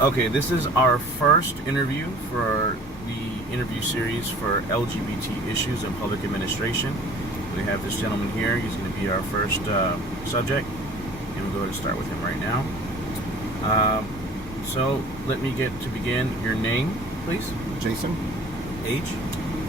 Okay, this is our first interview for the interview series for LGBT issues in public administration. We have this gentleman here. He's going to be our first subject, and we'll go ahead and start with him right now. So let me get to begin. Your name, please. Jason, Age,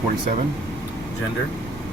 47, gender,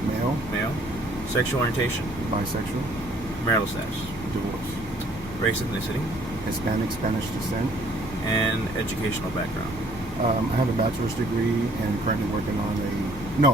male, male, sexual orientation, bisexual, marital status, divorce, race, ethnicity, Hispanic, Spanish descent. and educational background. I have a bachelor's degree and currently working on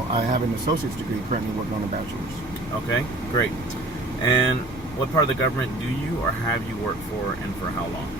I have an associate's degree, currently working on a bachelor's. Okay, great. And what part of the government do you or have you worked for, and for how long?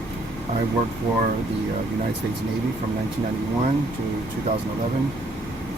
I worked for the United States Navy from 1991 to 2011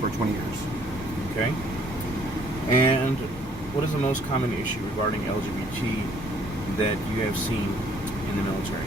for 20 years. Okay. And what is the most common issue regarding LGBT that you have seen in the military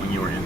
when you were in?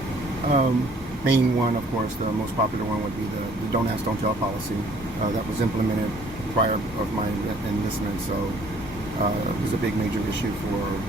Main one, of course, the most popular one would be the Don't Ask, Don't Tell policy that was implemented prior of my enlistment. So it was a big major issue for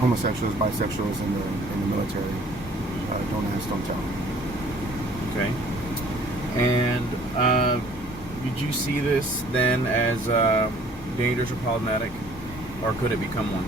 homosexuals, bisexuals in the military. Don't ask, don't tell. Okay. And did you see this then as dangerous or problematic, or could it become one?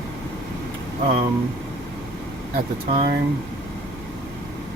At the time,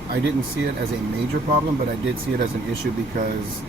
I didn't see it as a major problem, but I did see it as an issue because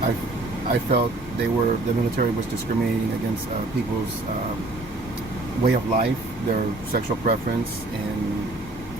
I felt the military was discriminating against people's way of life, their sexual preference, and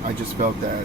I just felt that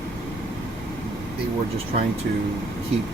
they were just trying to keep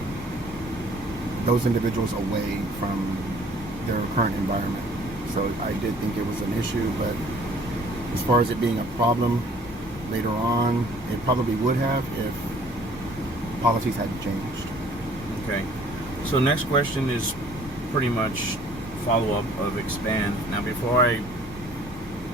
those individuals away from their current environment. So I did think it was an issue, but as far as it being a problem later on, it probably would have if policies hadn't changed. Okay. So next question is pretty much follow-up of expand. Now before I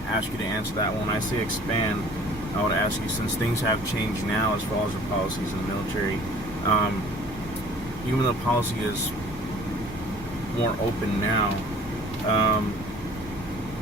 ask you to answer that one, when I say expand, I would ask you, since things have changed now as far as the policies in the military, even though policy is more open now,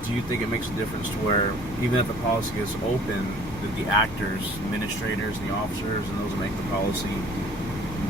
do you think it makes a difference to where even if the policy is open, that the actors, administrators, the officers, and those that make the policy,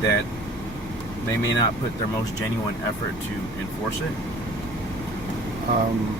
that they may not put their most genuine effort to enforce it,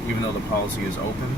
even though the policy is open?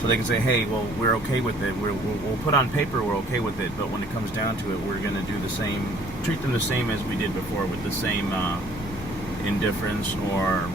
So they can say, hey, well, we're okay with it. We'll put on paper we're okay with it, but when it comes down to it, we're going to do the same, treat them the same as we did before, with the same indifference or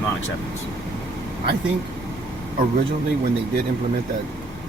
non-acceptance. I think originally when they did implement that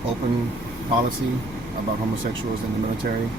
open policy about homosexuals in the military,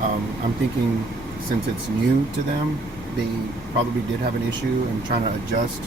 I'm thinking since it's new to them, they probably did have an issue in trying to adjust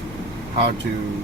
how to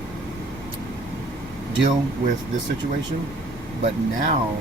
deal with this situation. But now,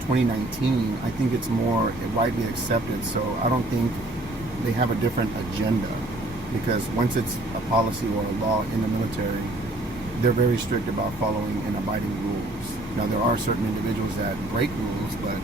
2019, I think it's more widely accepted, so I don't think they have a different agenda, because once it's a policy or a law in the military, they're very strict about following and abiding rules. Now, there are certain individuals that break rules, but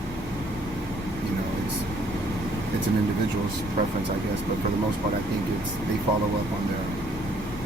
it's an individual's preference, I guess. But for the most part, I think they follow up on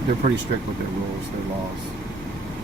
they're pretty strict with their rules, their laws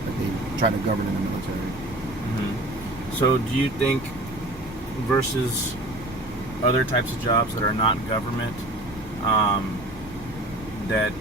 that they try to govern in the military. Mm-hmm. So do you think, versus other types of jobs that are not government, that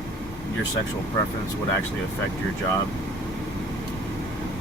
your sexual preference would actually affect your job?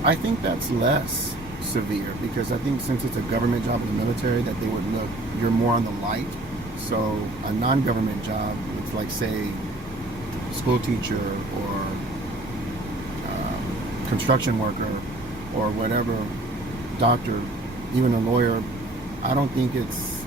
I think that's less severe, because I think since it's a government job in the military, that they would look, you're more on the light. So a non-government job, it's like, say, school teacher or construction worker or whatever, doctor, even a lawyer, I don't think it's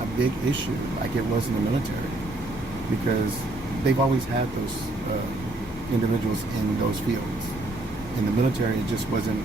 a big issue like it was in the military, because they've always had those individuals in those fields. In the military, it just wasn't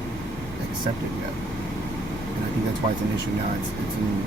accepted yet, and I think that's why it's an issue now. It's in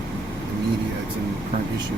the media, it's in current issue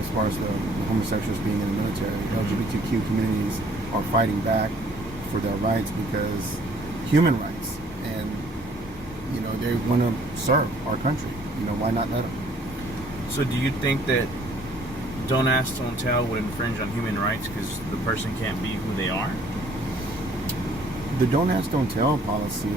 as far as the homosexuals being in the military. LGBTQ communities are fighting back for their rights, because human rights, and they want to serve our country. Why not let them? So do you think that Don't Ask, Don't Tell would infringe on human rights because the person can't be who they are? The Don't Ask, Don't Tell policy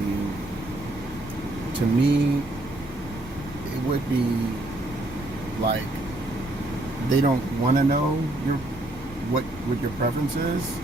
to me, it would be like they don't want to know what your preference is,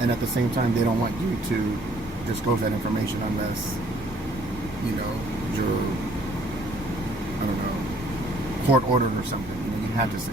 and at the same time they don't want you to disclose that information unless you're, I don't know, court ordered or something. You have to say.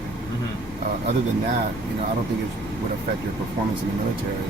Other than that, I don't think it would affect your performance in the military.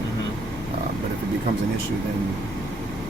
But if it becomes an issue, then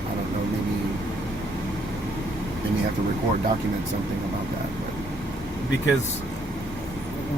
I don't know, maybe they may have to record, document something about that. But because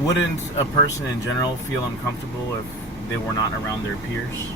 wouldn't a person in general feel uncomfortable if they were not around their peers?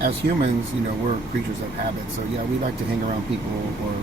As humans, we're creatures of habit. So yeah, we like to hang around people or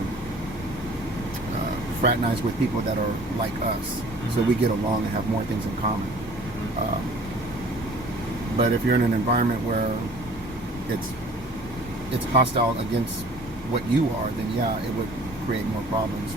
fraternize with people that are like us. So we get along and have more things in common. But if you're in an environment where it's hostile against what you are, then yeah, it would create more problems.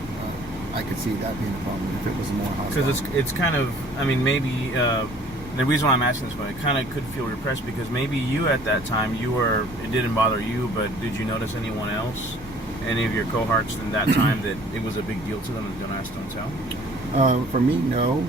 I could see that being a problem if it was more hostile. Because it's kind of, maybe the reason why I'm asking this one, it kind of could feel repressed because maybe you at that time, it didn't bother you, but did you notice anyone else, any of your cohorts in that time that it was a big deal to them and don't ask, don't tell? For me, no,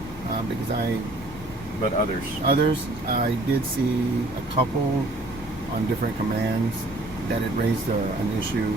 because But others? Others, I did see a couple on different commands that it raised an issue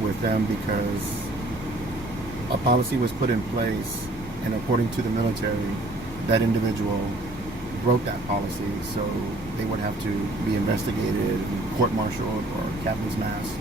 with them because a policy was put in place, and according to the military, that individual broke that policy, so they would have to be investigated, court-martialed, or captain's mass,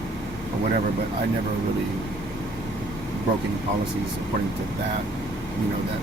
or whatever. But I never really broke any policies according to that, that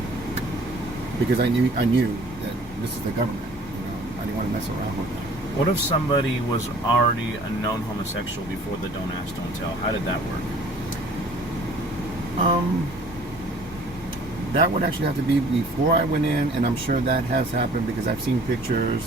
because I knew that this is the government. I didn't want to mess around with that. What if somebody was already a known homosexual before the don't ask, don't tell? How did that work? That would actually have to be before I went in, and I'm sure that has happened because I've seen pictures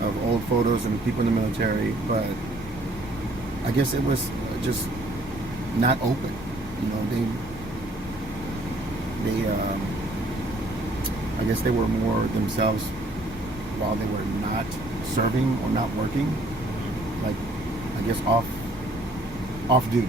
of old photos and people in the military, but I guess it was just not open. I guess they were more themselves while they were not serving or not working, like I guess off duty.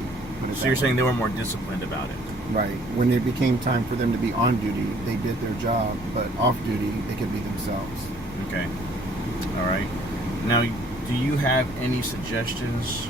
So you're saying they were more disciplined about it? Right. When it became time for them to be on duty, they did their job, but off duty, they could be themselves. Okay. All right. Now, do you have any suggestions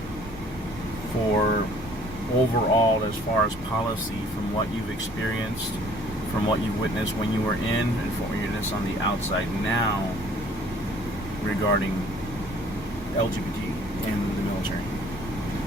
for overall, as far as policy, from what you've experienced, from what you've witnessed when you were in, and from what you witnessed on the outside now, regarding LGBT in the military?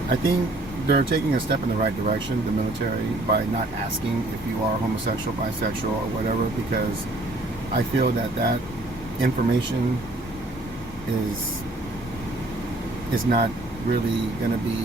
I think they're taking a step in the right direction, the military, by not asking if you are homosexual, bisexual, or whatever, because I feel that information is not really going to be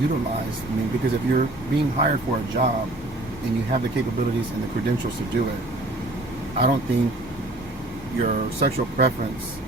utilized. Because if you're being hired for a job and you have the capabilities and the credentials to do it, I don't think your sexual preference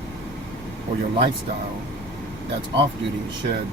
or your lifestyle that's off duty should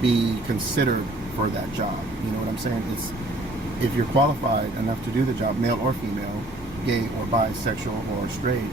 be considered for that job. You know what I'm saying? It's if you're qualified enough to do the job, male or female, gay or bisexual or straight,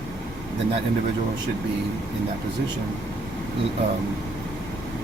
then that individual should be in that position,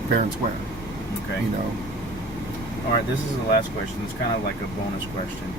fair and square. Okay. All right, this is the last question. It's kind of like a bonus question.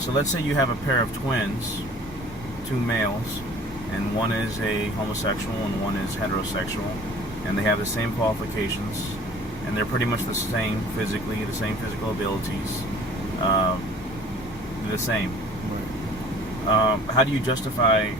So let's say you have a pair of twins, two males, and one is a homosexual and one is heterosexual, and they have the same qualifications, and they're pretty much the same physically, the same physical abilities, the same. Right. How do you justify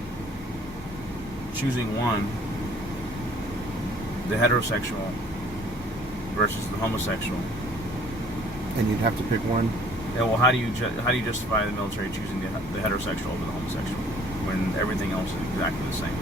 choosing one, the heterosexual, versus the homosexual? And you'd have to pick one. Yeah, well, how do you justify the military choosing the heterosexual over the homosexual when everything else is exactly the same?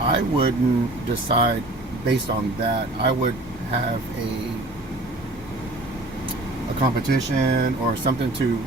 I wouldn't decide based on that. I would have a competition or something to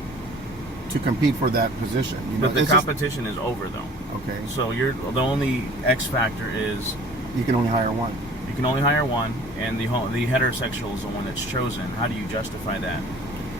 compete for that position. But the competition is over, though. Okay. So the only X factor is you can only hire one. You can only hire one, and the heterosexual is the one that's chosen. How do you justify that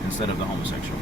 instead of the homosexual?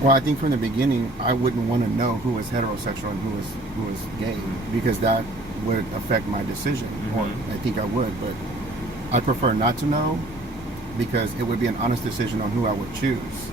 Well, I think from the beginning, I wouldn't want to know who is heterosexual and who is gay, because that would affect my decision. Mm-hmm. Or I think I would, but I prefer not to know, because it would be an honest decision on who I would choose.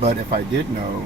But if I did know,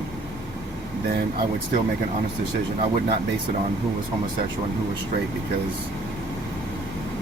then I would still make an honest decision. I would not base it on who was homosexual and who was straight, because,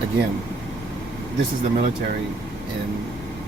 again, this is the military, and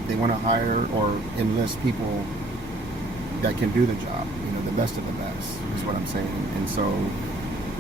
they want to hire or enlist people that can do the job, the best of the best, is what I'm saying. And so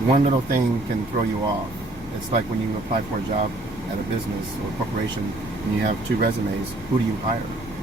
one little thing can throw you off. It's like when you apply for a job at a business or a corporation and you have 2 resumes, who do you hire?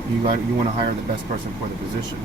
You want to hire the best person for the position.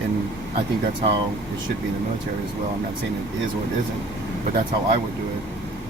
And I think that's how it should be in the military as well. I'm not saying it is or it isn't, but that's how I would do it.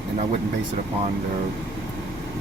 And I wouldn't base it upon their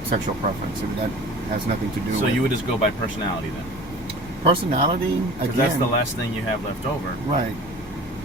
sexual preference. And that has nothing to do with... So you would just go by personality then? Personality, again... Because that's the last thing you have left over. Right.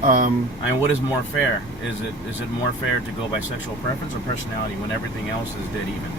I mean, what is more fair? Is it more fair to go by sexual preference or personality when everything else is dead even?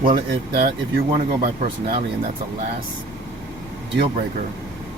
Well, if you want to go by personality and that's a last deal breaker,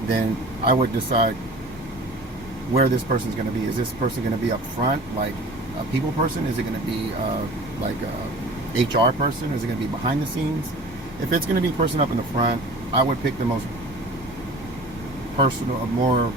then I would decide where this person's going to be. Is this person going to be up front, like a people person? Is it going to be like a HR person? Is it going to be behind the scenes? If it's going to be a person up in the front, I would pick the most more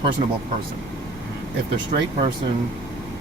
personable person. If the straight person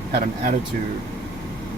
had an attitude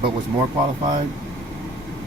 but was more qualified,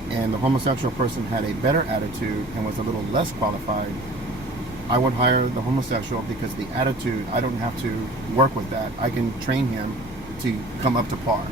and the homosexual person had a better attitude and was a little less qualified, I would hire the homosexual, because the attitude, I don't have to work with that. I can train him to come up to par.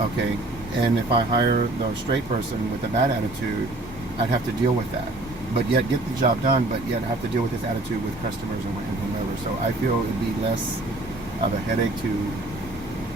Okay. And if I hire the straight person with a bad attitude, I'd have to deal with that, but yet get the job done, but yet have to deal with his attitude with customers and whomever. So I feel it'd be less of a headache to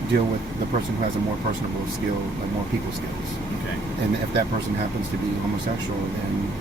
deal with the person who has a more personable skill, like more people skills. Okay. And if that person happens to be homosexual, then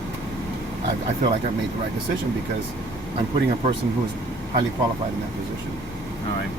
I feel like I've made the right decision, because I'm putting a person who is highly qualified in that position. All right.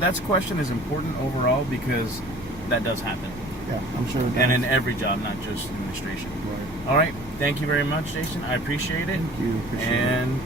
That question is important overall, because that does happen. Yeah, I'm sure it does. And in every job, not just administration. Right. All right. Thank you very much, Jason. I appreciate it. Thank you. Appreciate it. And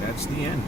that's the end.